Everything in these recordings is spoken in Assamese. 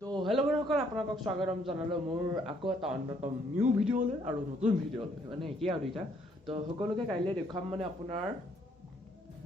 তো হেল্ল' বন্ধুসকল, আপোনালোকক স্বাগতম জনালোঁ মোৰ আকৌ এটা অন্যতম নিউ ভিডিঅ'লৈ আৰু নতুন ভিডিঅ'লৈ, মানে একেই আৰু দুইটা। তো সকলোকে কাইলৈ দেখুৱাম মানে আপোনাৰ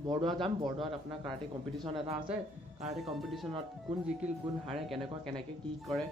বৰদোৱা যাম। বৰদোৱাত আপোনাৰ কাৰাটে কম্পিটিশ্যন এটা আছে। কাৰাটে কম্পিটিশ্যনত কোন জিকিল, কোন হাৰে, কেনেকৈ কি কৰে,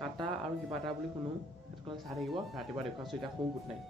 কাটা আৰু কিবা এটা বুলি শুনো, সেইটো চাই থাকিব। ৰাতিপুৱা দেখুৱাইছোঁ, এতিয়া সৌ গুড নাইট।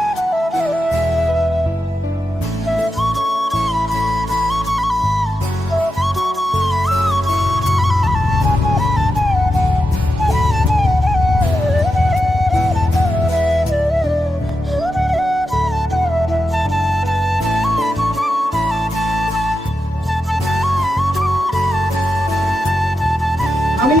আমি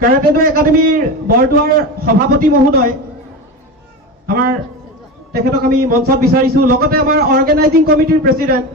কাৰাটে একাডেমীৰ বৰদোৱাৰ সভাপতি মহোদয় আমাৰ তেখেতক আমি মঞ্চত বিচাৰিছোঁ। লগতে আমাৰ অৰ্গেনাইজিং কমিটিৰ প্ৰেচিডেণ্ট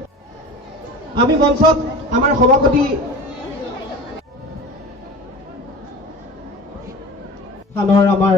আমি মঞ্চত আমাৰ সভাপতি থানৰ আমাৰ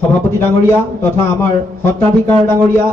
সভাপতি ডাঙৰীয়া তথা আমাৰ সত্ৰাধিকাৰ ডাঙৰীয়া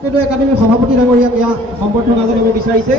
কাৰাটে একাডেমীৰ সভাপতি ডাঙৰীয়াক ইয়াত সম্বৰ্ধনা জনাব বিচাৰিছে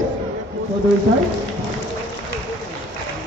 চৌধুৰী ছাৰ।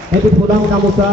সেইটো ফুলাম গামোচা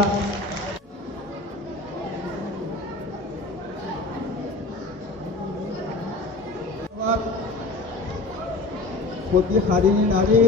সতীসাধিনী নাৰী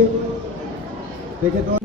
তেখেতৰ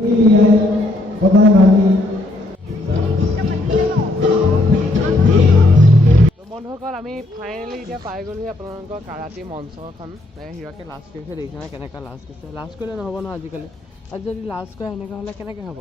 বন্ধুসকল, আমি ফাইনেলি এতিয়া পাই গ'লোহি আপোনালোকৰ কাৰাটে মঞ্চখন। হিৰকে লাজ কৰিছে, দেখিছে নাই কেনেকুৱা লাজ কৰিছে। লাজ কৰিলে নহ'ব নহয় আজিকালি। আজি যদি লাজ কৰে সেনেকুৱা হ'লে কেনেকৈ হ'ব?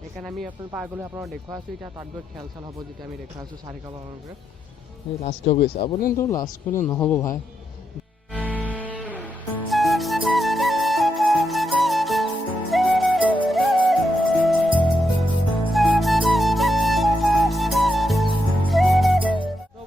সেইকাৰণে আমি আপোনালোক পাই গ'লো, আপোনাক দেখুৱাইছোঁ। এতিয়া তাত গৈ খেল চেল হ'ব, যেতিয়া আমি দেখুৱাইছোঁ চাই থাকিব আপোনালোকে। এই লাজ কিয় কৰিছে? আপুনিতো লাজ কৰিলে নহ'ব ভাই।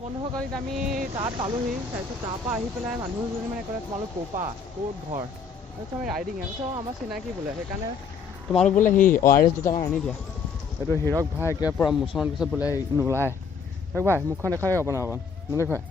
বন্ধুসকল, এতিয়া আমি তাত পালোহি। তাৰপিছত তাৰপৰা আহি পেলাই মানুহজনে মানে ক'লে, তোমালোক ক'ৰপৰা, ক'ত ঘৰ? তাৰপিছত আমি ৰাইডিং তাৰপিছত আমাৰ চিনাকি বোলে, সেইকাৰণে তোমালোক বোলে সেই ORS দুটামান আনি দিয়া। এইটো হিৰক ভাই একেবাৰে পূৰা মোচনত গৈছে বোলে, নোলায়। হিৰক ভাই মুখখন দেখাই আপোনাৰ অকণ নেদেখুৱাই।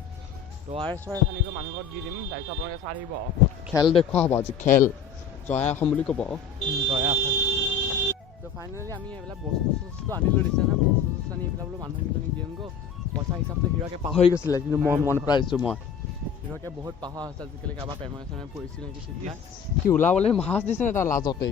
ORS আনি গৈ মানুহ ঘৰত দি দিম। তাৰপিছত আপোনালোকে চাই থাকিব, খেল দেখুওৱা হ'ব আজি। খেল জয়া অসম বুলি ক'ব, জয়া অসম। তো ফাইনেলি আমি এইবিলাক বস্তু আনিলোঁ, দিছে নহয়। বস্তু আনি এইবিলাক বোলো মানুহকেইজনীক দিওঁগৈ। পইচা হিচাপটো হিৰকে পাহৰি গৈছিলে, কিন্তু মই মনত পেলাই দিছোঁ। হিৰকে বহুত পাহৰা হৈছে আজিকালি। কাৰোবাৰ প্ৰেমে পৰিছিল নেকি ঠিক নাই। সি ওলাবলৈ মাছ দিছে নে তাৰ লাজতে।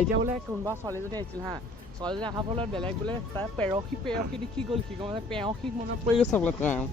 এতিয়া বোলে কোনোবা ছোৱালীজনী আহিছিল হা, ছোৱালীজনী অহাৰ ফলত বেলেগ বোলে তাই পেৰসী দেখি গ'ল। সি মানে পেৰসীক মনত পৰি গৈছে বোলে তেওঁ।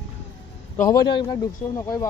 তো হ'ব দিয়ক, এইবিলাক দুখ চুখ নকৰিব।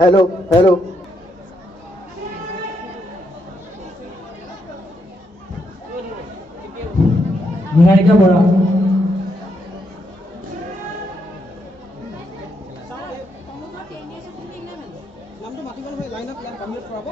হেল্ল' হেল্ল' নিহাৰিকা বৰা নামটো মাতিব নহয়। লাইন আপ ইয়াত বাহিৰত কৰাব,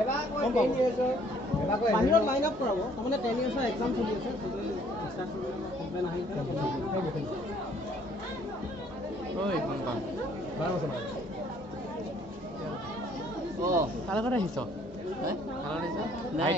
বাহিৰত লাইন আপ কৰাব। তাৰমানে 10 years এক্সাম চলি আছে। কাৰ লগত আহিছ? নাই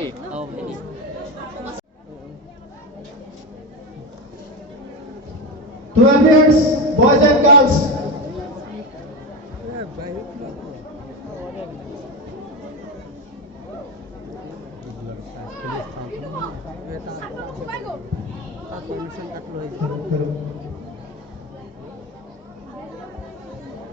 To adults, boys and girls.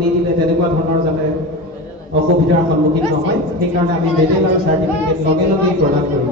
নিদিলে তেনেকুৱা ধৰণৰ যাতে অসুবিধাৰ সন্মুখীন নহয়, সেইকাৰণে আমি মেডেল আৰু চাৰ্টিফিকেট লগে লগেই প্ৰদান কৰিম।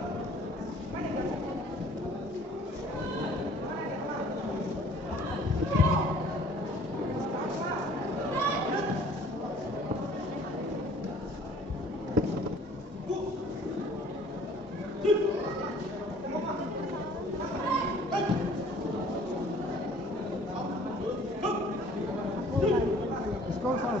Score, sir.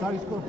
Sorry, score.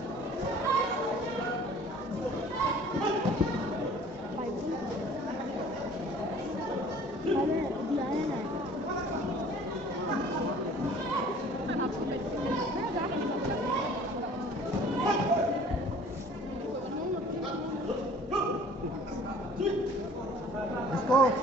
Score.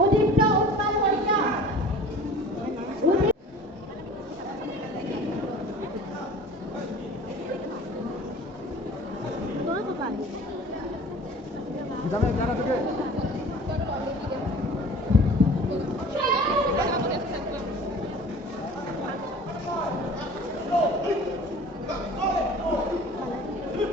Udipta উৎপাল Kalita Dame, cara, toque.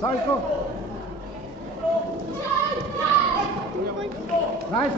Sorry, go. Nice.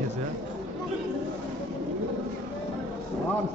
Yes, sir. Arms.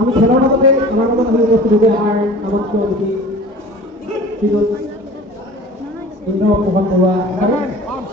আমি খেলার মাঝে আমার মতো আমি উপস্থিত হতে আমার আমন্ত্রিত অতিথি শ্রীযুত ইন্দ্র মোহন বৰুৱা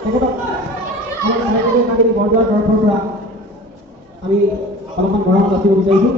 তেখেতক আমাৰ ভাৰতীয় নাগৰিক বৰদোৱাৰ তৰফৰ পৰা আমি অলপমান মৰম যাচিব বিচাৰিছোঁ।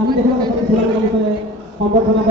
আমি তেখেতক এখন খেলাৰ বিষয়ে সম্বৰ্ধনা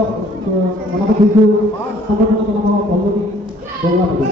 জনাব খুজিছোঁ। সম্বৰ্ধনা জনাব ভগৱতী বৰুৱা দেৱীক।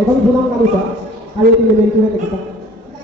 এখন ফুলাম গামোচা আৰু এটি মেমেণ্টোৰে তেখেতক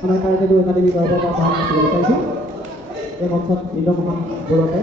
আমাৰ কাৰ্য্যটো একাডেমী তৰফৰ পৰা প্ৰদান কৰিব বিচাৰিছোঁ। এই মঞ্চত ইন্দ্ৰমোহন বৰুৱাকে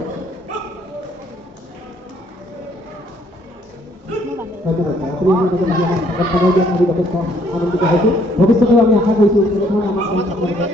ধন্যবাদ। আপুনি আমি সময় দিয়াত আমি যথেষ্ট আনন্দিত হৈছোঁ। ভৱিষ্যতেও আমি আশা কৰিছোঁ এনেধৰণে আমাক আপোনালোকে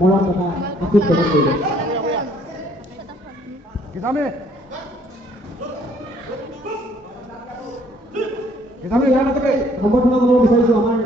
মৰম তথা আশীষ প্ৰদান কৰিব। আমি ইয়াৰ লগতে সম্বৰ্ধনা জনাব বিচাৰিছোঁ আমাৰ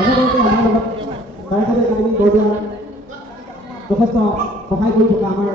অসমতে আমাৰ লগত ভাৰতীয় একাডেমী বৰদোৱাৰ যথেষ্ট সহায় কৰি থকা আমাৰ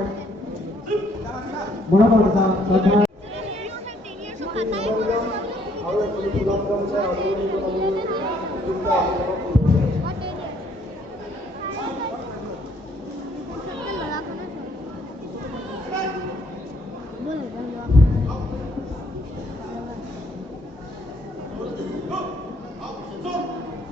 মৰমৰ তথা শ্ৰদ্ধাৰ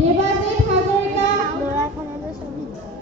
দেৱাজিত হাজৰিকা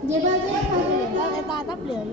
দেৱাজিত হাজৰিকা এটা প্লেয়াৰ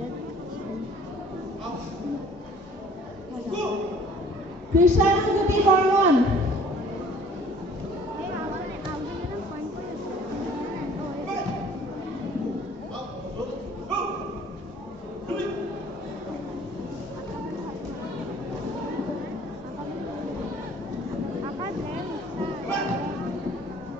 কৃষ্ণজ্যোতি বৰ্মন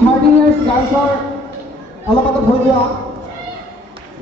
13 ইয়াৰ্ছ গাৰ্লছৰ অলপ আগত হৈ যোৱা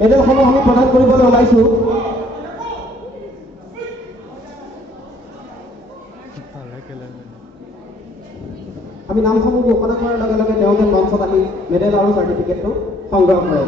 মেডেলসমূহ আমি প্ৰদান কৰিবলৈ ওলাইছোঁ। আমি নামসমূহ ঘোষণা কৰাৰ লগে লগে তেওঁলোকে মঞ্চত আহি মেডেল আৰু চাৰ্টিফিকেটটো সংগ্ৰহ কৰে।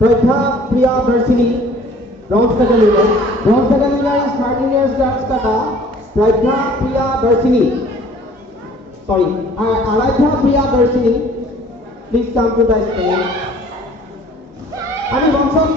Pragya Priya Darshini bronze medal winner is 13 years girls kata Pragya Priya Darshini sorry Aaradhya Priya Darshini please come to the stage. আমি মঞ্চত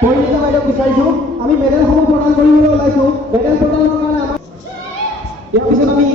পৰিণীতা বাইদেউ বিচাৰিছোঁ। আমি মেডেলসমূহ প্ৰদান কৰিবলৈ ওলাইছোঁ। মেডেল প্ৰদানৰ কাৰণে আমাৰ ইয়াৰ পিছত আমি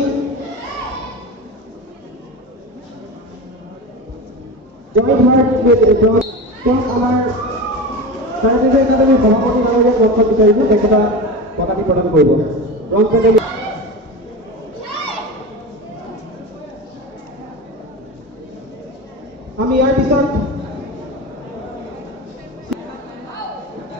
জয় ভাৰত তেওঁক আমাৰ চাৰ্ভিচ একাডেমীৰ সভাপতি ডাঙৰীয়াক মঞ্চত বিচাৰিছোঁ। তেখেতে পতাকা প্ৰদান কৰিব। ব্ৰঞ্জ মেডেল আমি ইয়াৰ পিছত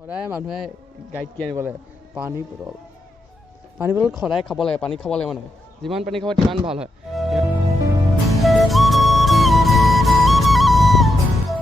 সদায় মানুহে গাইড কি আনিব লাগে পানী বটল সদায় খাব লাগে। পানী খাব লাগে মানুহে যিমান পানী খাব তিমান ভাল হয়।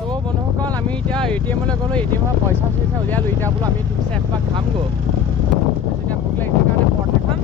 তো বন্ধুসকল আমি এতিয়া ATM-লৈ গ'লোঁ। ATM-ৰ পইচা উলিয়ালোঁ। এতিয়া বোলো আমি ঠিকছে এপাক খামগৈ। তেতিয়া ভোক লাগিছে কাৰণে পৰঠা খাম।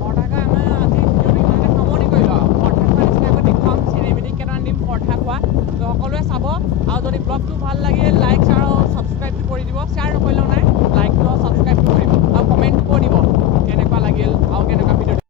পৰঠা খাই আমাৰ আজি ভিডিঅ'টো ইমানতে সামৰণি কৰিলোঁ আৰু পৰঠা খোৱা নিচিনাকৈ দেখুৱাম। চিনেমেটিক কেইটামান দিম পৰঠা খোৱা। তো সকলোৱে চাব আৰু যদি ব্লগটো ভাল লাগে লাইক শ্বেয়াৰ আৰু ছাবস্ক্ৰাইবটো কৰি দিব। শ্বেয়াৰ নকৰিলেও নাই, লাইকটো আৰু ছাবস্ক্ৰাইবটো কৰিব আৰু কমেণ্টটো কৰি দিব কেনেকুৱা লাগিল আৰু কেনেকুৱা ভিডিঅ'